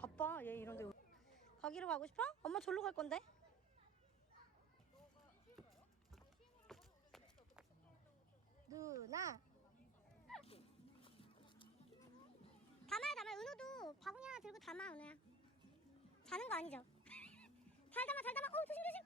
바빠 얘 이런데. 가기로 가고 싶어? 엄마 절로 갈 건데. 누나. 담아요. 은호도 바구니 하나 들고 담아, 은호야. 자는 거 아니죠? 잘 담아. 조심. 조심.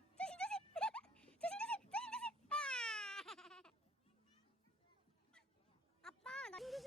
아빠, 나 조심.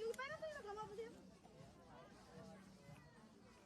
여기 빨간색이나 담아보세요.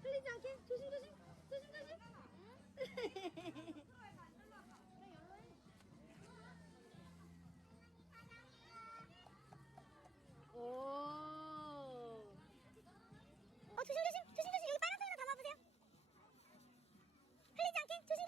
흘리지 않게. 조심. 오. 조심. 여기 빨간색이나 담아보세요. 흘리지 않게. 조심.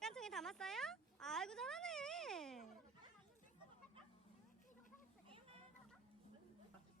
깐통에 담았어요? 아이고 잘하네.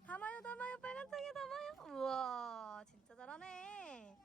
담아요. 빨간색에 담아요. 우와 진짜 잘하네.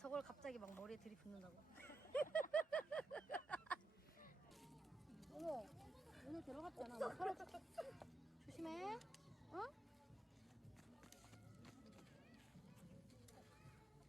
저걸 갑자기 막 머리에 들이붓는다고. 어머, 오늘 들어갔잖아. 조심해. 어?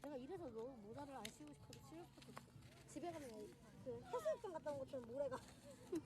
내가 이래서 너 모자를 안 씌우고 싶어도 씌울 수도 없어. 집에 가면 그 해수욕장 갔다 온 것처럼 모래가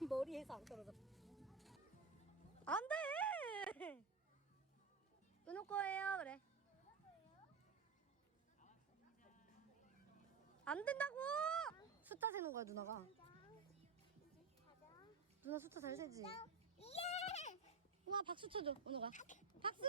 머리에서 안 떨어져. 안 돼! 은호 거예요, 그래. 안 된다고! 숫자 세는 거야, 누나가. 누나 숫자 잘 세지? 예! 누나 박수 쳐줘, 은호가. 박수!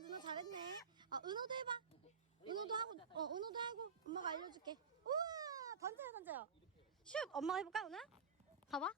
누나 잘했네. 아, 은호도 해봐. 은호도 하고. 엄마가 알려줄게. 우와! 던져요. 슉! 엄마가 해볼까, 은호야? 봐봐.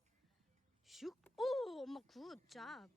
슉! 오! 엄마 굿 잡.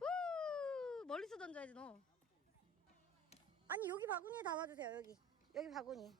우! 멀리서 던져야지, 너. 아니, 여기 바구니에 담아주세요, 여기 바구니.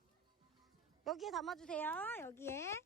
여기에 담아주세요, 여기에.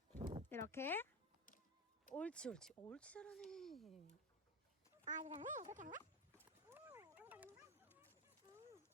이렇게. 옳지. 옳지, 잘하네. 아, 이거는 이렇게 하는 거야?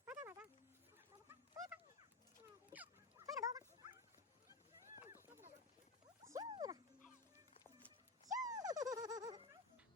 맞아. 넣어볼까? 또 해봐. 저기다 넣어봐.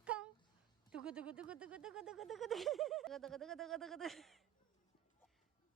콩. 두구두구두구두구두구두구두구.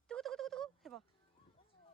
두구두구두구. 해봐.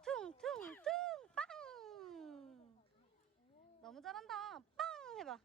퉁퉁퉁 빵. 너무 잘한다. 빵 해봐.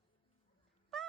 빵.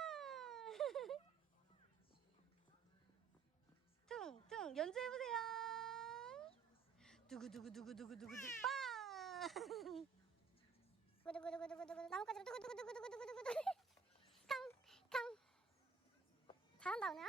퉁퉁 연주해보세요. 두구두구두구두구두구 빵. 두구두구두구두구 나뭇가지로 두구두구두구두구두구두구. 캉. 잘한다 은혜야.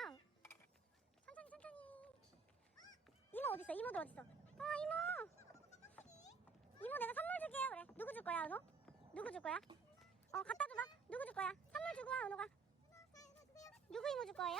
천천히. 이모 어딨어? 이모들 어딨어? 이모 내가 선물 줄게요. 그래. 누구 줄 거야 은호? 누구 줄 거야? 갖다 줘봐. 누구 줄 거야? 선물 주고 와 은호가. 누구 이모 줄 거예요?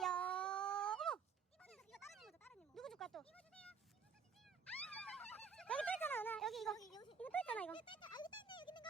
야, 어머! 이거 다른 이모죠. 누구 줄 거야 또? 이모 주세요. 여기 또 있잖아, 은하. 여기 이거 또 있잖아, 이거.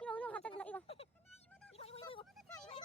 이거 은호가 갖다 준다, 이거. 이거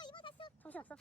이모 샀어. 정신없어. 야,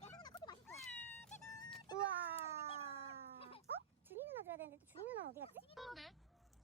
하나 커피 맛있어. 우와. 준이 누나 줘야 되는데, 또 준이 누나 어디 갔지?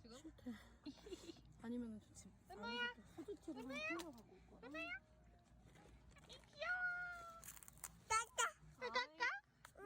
근데 지금? 아니면 좋지. 은호야. 후드티를 챙겨가고 있고. 은호야. 귀여워. 까까? 응.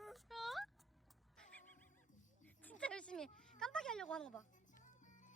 진짜 열심히 깜빡이 하려고 하는 거 봐.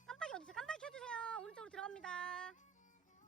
깜빡이 어디 있어? 깜빡이 켜주세요. 오른쪽으로 들어갑니다.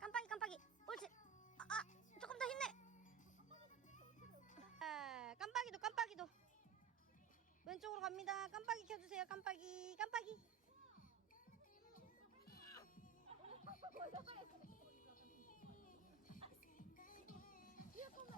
깜빡이. 옳지. 조금 더 힘내. 깜빡이도. 왼쪽으로 갑니다. 깜빡이 켜주세요. 깜빡이.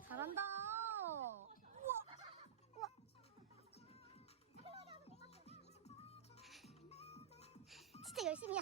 잘한다. 우와. 진짜 열심히야.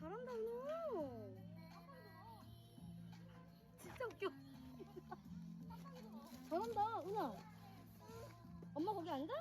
잘한다 너. 진짜 웃겨. 잘한다 은하. 엄마 거기 앉아?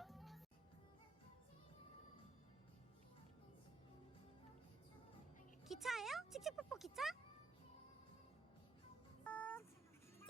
기차예요? 칙칙폭폭 기차?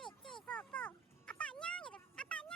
칙칙폭폭. 아빠 안녕 해줘. 아빠 안녕. 아빠 안녕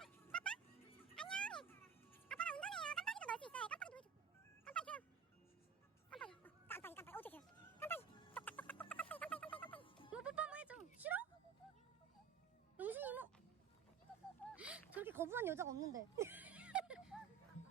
해. 아빠가 운전해요. 깜빡이도 넣을 수 있어요. 거부한 여자가 없는데.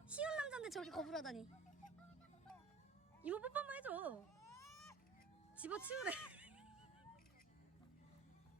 쉬운 남자인데 저렇게 거부를 하다니. 이모 뽀뽀 한번 해줘. 집어치우래.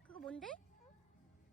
그거 뭔데?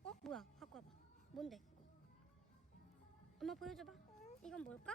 어? 뭐야? 갖고 와봐. 뭔데? 엄마 보여줘봐. 이건 뭘까?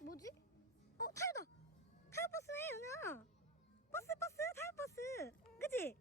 뭐지? 타요다! 타요 버스네, 은아. 버스, 타요 버스. 그치?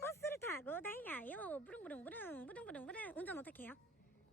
버스를 타고 달려요. 부릉부릉부릉, 부릉부릉부릉. 운전 어떻게 해요?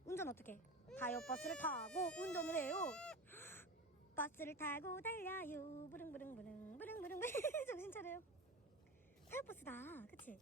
운전 어떻게 해? 타요 버스를 타고 운전을 해요. 버스를 타고 달려요. 부릉부릉부릉, 부릉부릉부릉. 정신 차려요. 타요 버스다. 그치?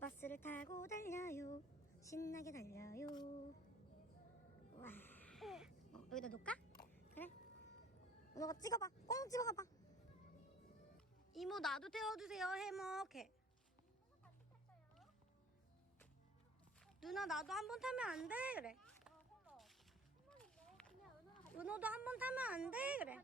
버스를 타고 달려요. 신나게 달려요. 와. 여기다 놓을까? 그래. 너가 찍어봐. 꽁 찍어가봐. 이모 나도 태워주세요. 해먹해. 누나 나도 한 번 타면 안 돼? 그래. 은호도 한 번 타면 안 돼? 그래.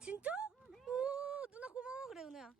진짜? 오 누나 고마워. 그래 은호야.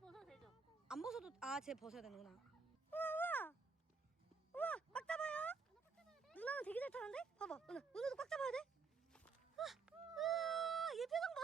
벗어도 되죠? 안 벗어도 쟤 벗어야 되는구나. 우와 꽉 잡아요. 누나는 되게 잘 타는데? 봐봐 은호도 꽉 잡아야 돼. 얘 표정 봐.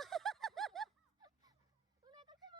은호야 꽉 잡아.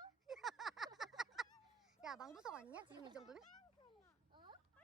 야 망부석 아니냐 지금 이 정도면?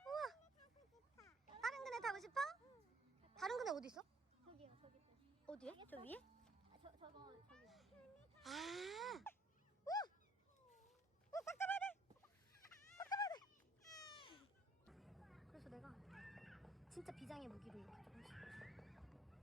우와 다른 그네 타고 싶어? 다른 그네 어디 있어? 저기요, 저기. 어디에? 저 위에? 저거, 저기. 꽉 잡아야 돼. 꽉 잡아야 돼. 그래서 내가 진짜 비장의 무기로 이렇게 조금씩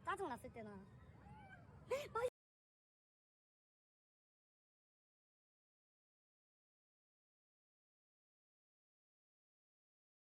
짜증 났을 때나 많이